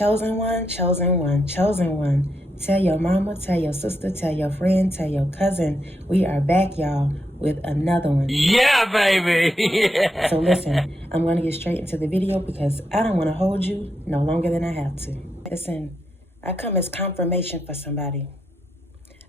Chosen one, chosen one, chosen one. Tell your mama, tell your sister, tell your friend, tell your cousin. We are back, y'all, with another one. Yeah, baby. Yeah. So listen, I'm going to get straight into the video because I don't want to hold you no longer than I have to. Listen, I come as confirmation for somebody.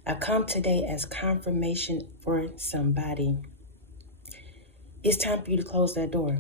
I come today as confirmation for somebody. It's time for you to close that door.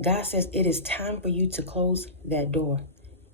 God says it is time for you to close that door.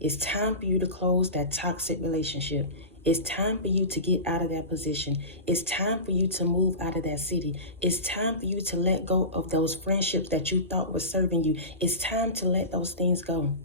It's time for you to close that toxic relationship. It's time for you to get out of that position. It's time for you to move out of that city. It's time for you to let go of those friendships that you thought were serving you. It's time to let those things go.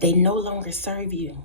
They no longer serve you.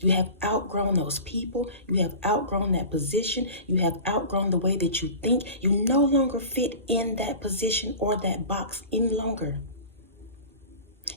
You have outgrown those people. You have outgrown that position. You have outgrown the way that you think. You no longer fit in that position or that box any longer.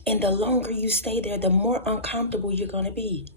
And the longer you stay there, the more uncomfortable you're going to be.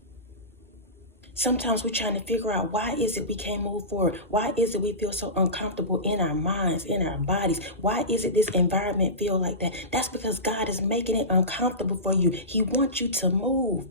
Sometimes we're trying to figure out, why is it we can't move forward? Why is it we feel so uncomfortable in our minds, in our bodies? Why is it this environment feel like that? That's because God is making it uncomfortable for you. He wants you to move.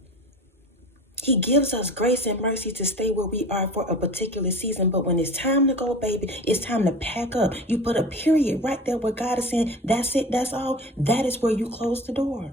He gives us grace and mercy to stay where we are for a particular season. But when it's time to go, baby, it's time to pack up. You put a period right there where God is saying, that's it, that's all. That is where you close the door.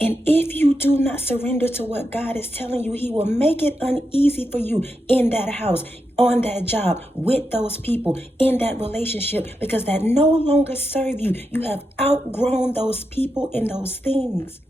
And if you do not surrender to what God is telling you, He will make it uneasy for you in that house, on that job, with those people, in that relationship, because that no longer serve you. You have outgrown those people and those things.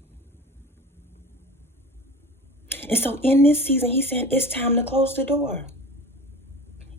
And so in this season, He's saying it's time to close the door.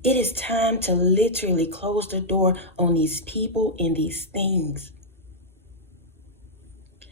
It is time to literally close the door on these people and these things.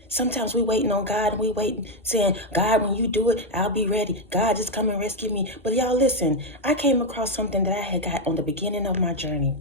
Sometimes we waiting on God and we waiting saying, God, when you do it, I'll be ready. God, just come and rescue me. But y'all listen, I came across something that I had got on the beginning of my journey.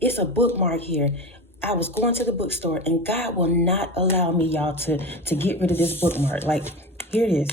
It's a bookmark here. I was going to the bookstore and God will not allow me, y'all, to get rid of this bookmark. Like, here it is.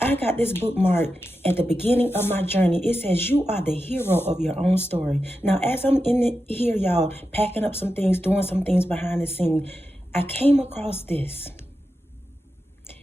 I got this bookmark at the beginning of my journey. It says, you are the hero of your own story. Now, as I'm in here, y'all, packing up some things, doing some things behind the scene, I came across this.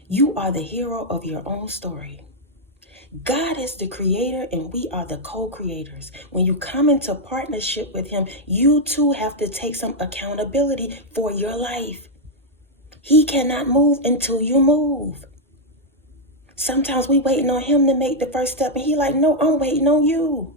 You are the hero of your own story. God is the creator and we are the co-creators. When you come into partnership with Him, you too have to take some accountability for your life. He cannot move until you move. Sometimes we waiting on Him to make the first step and He like, no, I'm waiting on you.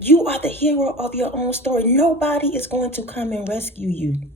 You are the hero of your own story. Nobody is going to come and rescue you.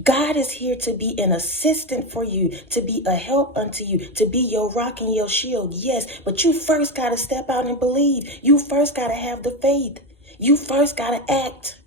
God is here to be an assistant for you, to be a help unto you, to be your rock and your shield. Yes, but you first got to step out and believe. You first got to have the faith. You first got to act.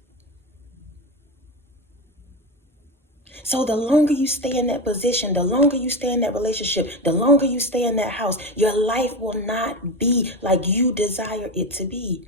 So the longer you stay in that position, the longer you stay in that relationship, the longer you stay in that house, your life will not be like you desire it to be.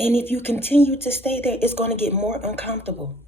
And if you continue to stay there, it's going to get more uncomfortable.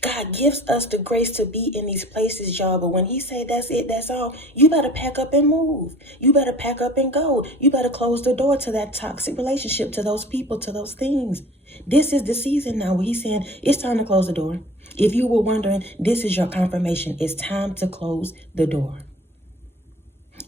God gives us the grace to be in these places, y'all. But when He say that's it, that's all, you better pack up and move. You better pack up and go. You better close the door to that toxic relationship, to those people, to those things. This is the season now where He's saying it's time to close the door. If you were wondering, this is your confirmation. It's time to close the door.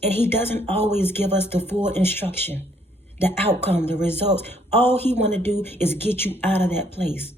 And He doesn't always give us the full instruction, the outcome, the results. All He want to do is get you out of that place.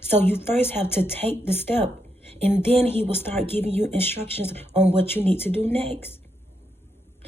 So you first have to take the step, and then He will start giving you instructions on what you need to do next.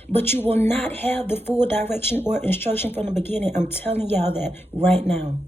But you will not have the full direction or instruction from the beginning. I'm telling y'all that right now.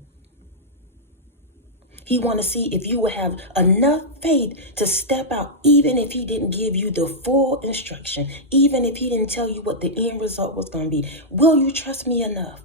He want to see if you will have enough faith to step out, even if He didn't give you the full instruction, even if He didn't tell you what the end result was going to be. Will you trust me enough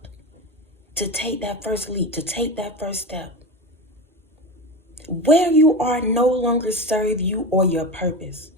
to take that first leap, to take that first step? Where you are no longer serve you or your purpose.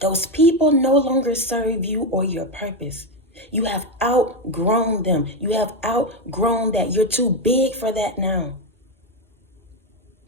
Those people no longer serve you or your purpose. You have outgrown them. You have outgrown that. You're too big for that now.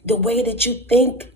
The way that you think,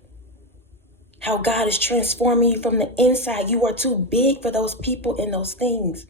how God is transforming you from the inside, you are too big for those people and those things.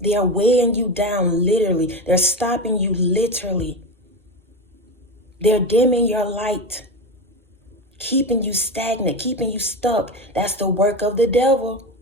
They are weighing you down, literally. They're stopping you, literally. They're dimming your light, keeping you stagnant, keeping you stuck. That's the work of the devil.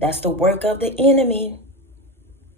That's the work of the enemy.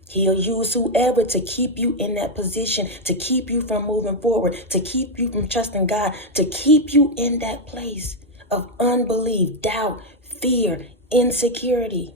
He'll use whoever to keep you in that position, to keep you from moving forward, to keep you from trusting God, to keep you in that place of unbelief, doubt, fear, insecurity.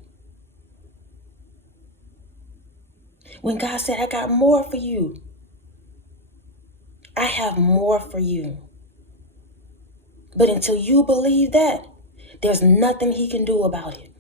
When God said, I got more for you. I have more for you. But until you believe that, there's nothing he can do about it.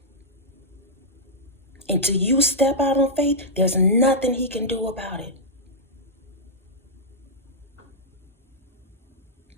Until you step out on faith, there's nothing he can do about it.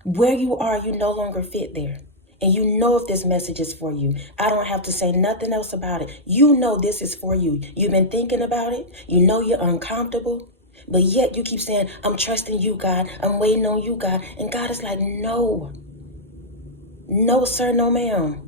Where you are, you no longer fit there. And you know if this message is for you. I don't have to say nothing else about it. You know this is for you. You've been thinking about it. You know you're uncomfortable. But yet you keep saying, I'm trusting you, God. I'm waiting on you, God. And God is like, no. No, sir, no, ma'am.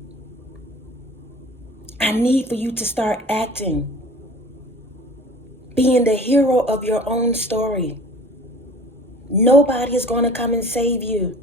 I need for you to start acting. Being the hero of your own story. Nobody is going to come and save you.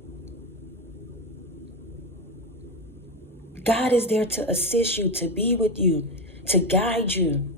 God is there to assist you, to be with you, to guide you.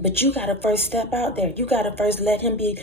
But you got to first step out there. You got to first let him be,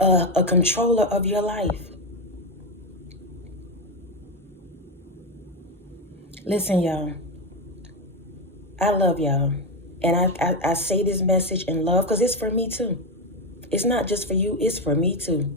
a controller of your life. Listen, y'all. I love y'all. And I say this message in love because it's for me too. It's not just for you. It's for me too.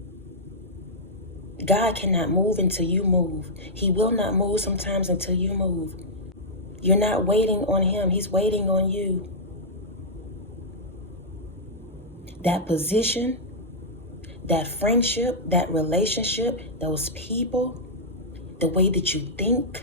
God cannot move until you move. He will not move sometimes until you move. You're not waiting on him. He's waiting on you. That position, that friendship, that relationship, those people, the way that you think,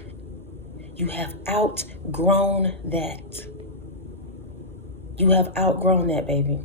you have outgrown that. You have outgrown that, baby.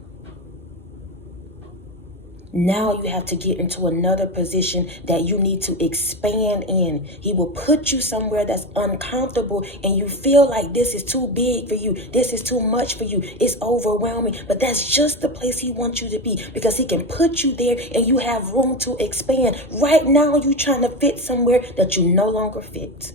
Now you have to get into another position that you need to expand in. He will put you somewhere that's uncomfortable and you feel like this is too big for you. This is too much for you. It's overwhelming. But that's just the place he wants you to be because he can put you there and you have room to expand. Right now you're trying to fit somewhere that you no longer fit.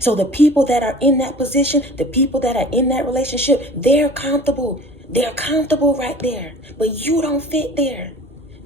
So the people that are in that position, the people that are in that relationship, they're comfortable. They're comfortable right there, but you don't fit there.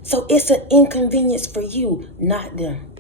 So it's an inconvenience for you, not them.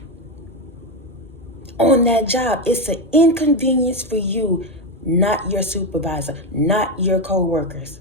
On that job, it's an inconvenience for you, not your supervisor, not your co-workers.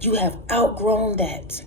You have outgrown that.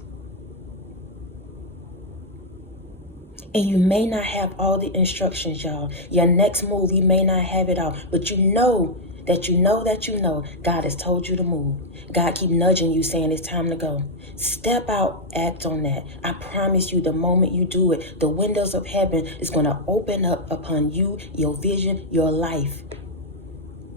And you may not have all the instructions, y'all. Your next move, you may not have it all. But you know God has told you to move. God keep nudging you, saying it's time to go. Step out, act on that. I promise you, the moment you do it, the windows of heaven is going to open up upon you, your vision, your life.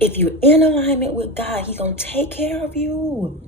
If you're in alignment with God, he's going to take care of you.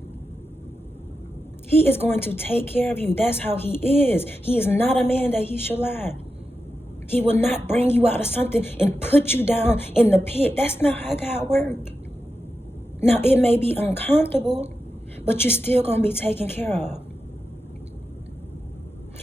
He is going to take care of you. That's how he is. He is not a man that he should lie. He will not bring you out of something and put you down in the pit. That's not how God works. Now, it may be uncomfortable, but you're still going to be taken care of.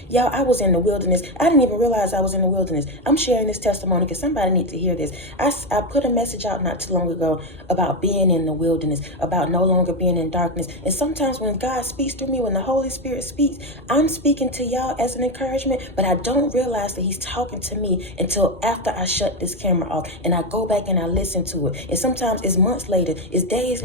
Y'all, I was in the wilderness. I didn't even realize I was in the wilderness. I'm sharing this testimony because somebody needs to hear this. I put a message out not too long ago about being in the wilderness, about no longer being in darkness. And sometimes when God speaks through me, when the Holy Spirit speaks, I'm speaking to y'all as an encouragement, but I don't realize that he's talking to me until after I shut this camera off and I go back and I listen to it. And sometimes it's months later, it's days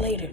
later.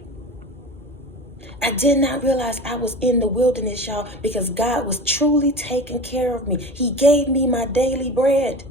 I did not realize I was in the wilderness, y'all, because God was truly taking care of me. He gave me my daily bread.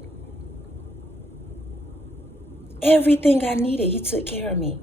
Everything I needed, he took care of me.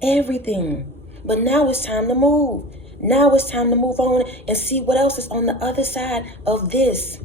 Everything. But now it's time to move. Now it's time to move on and see what else is on the other side of this.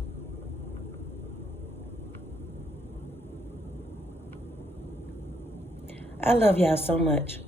I love y'all so much.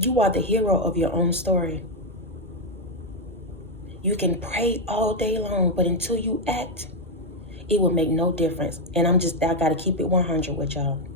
You are the hero of your own story. You can pray all day long, but until you act, it will make no difference. And I got to keep it 100 with y'all.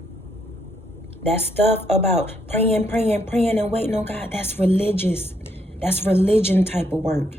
That stuff about praying, and waiting on God, that's religious. That's religion type of work.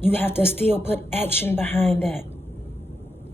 You have to still put action behind that.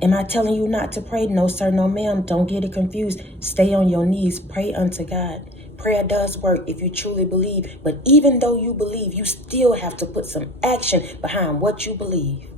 Am I telling you not to pray? No, sir, no, ma'am. Don't get it confused. Stay on your knees. Pray unto God. Prayer does work if you truly believe. But even though you believe, you still have to put some action behind what you believe.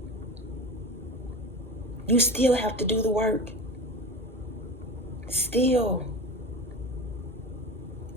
You still have to do the work. Still.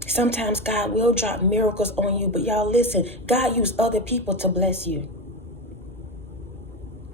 Sometimes God will drop miracles on you, but y'all listen, God used other people to bless you.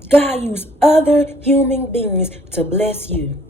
God used other human beings to bless you.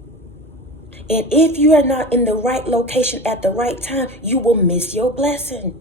And if you are not in the right location at the right time, you will miss your blessing.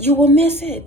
You will miss it.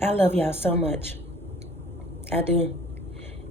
I love y'all so much. I do.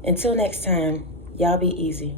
Until next time, y'all be easy.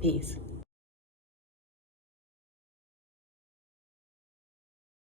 Peace.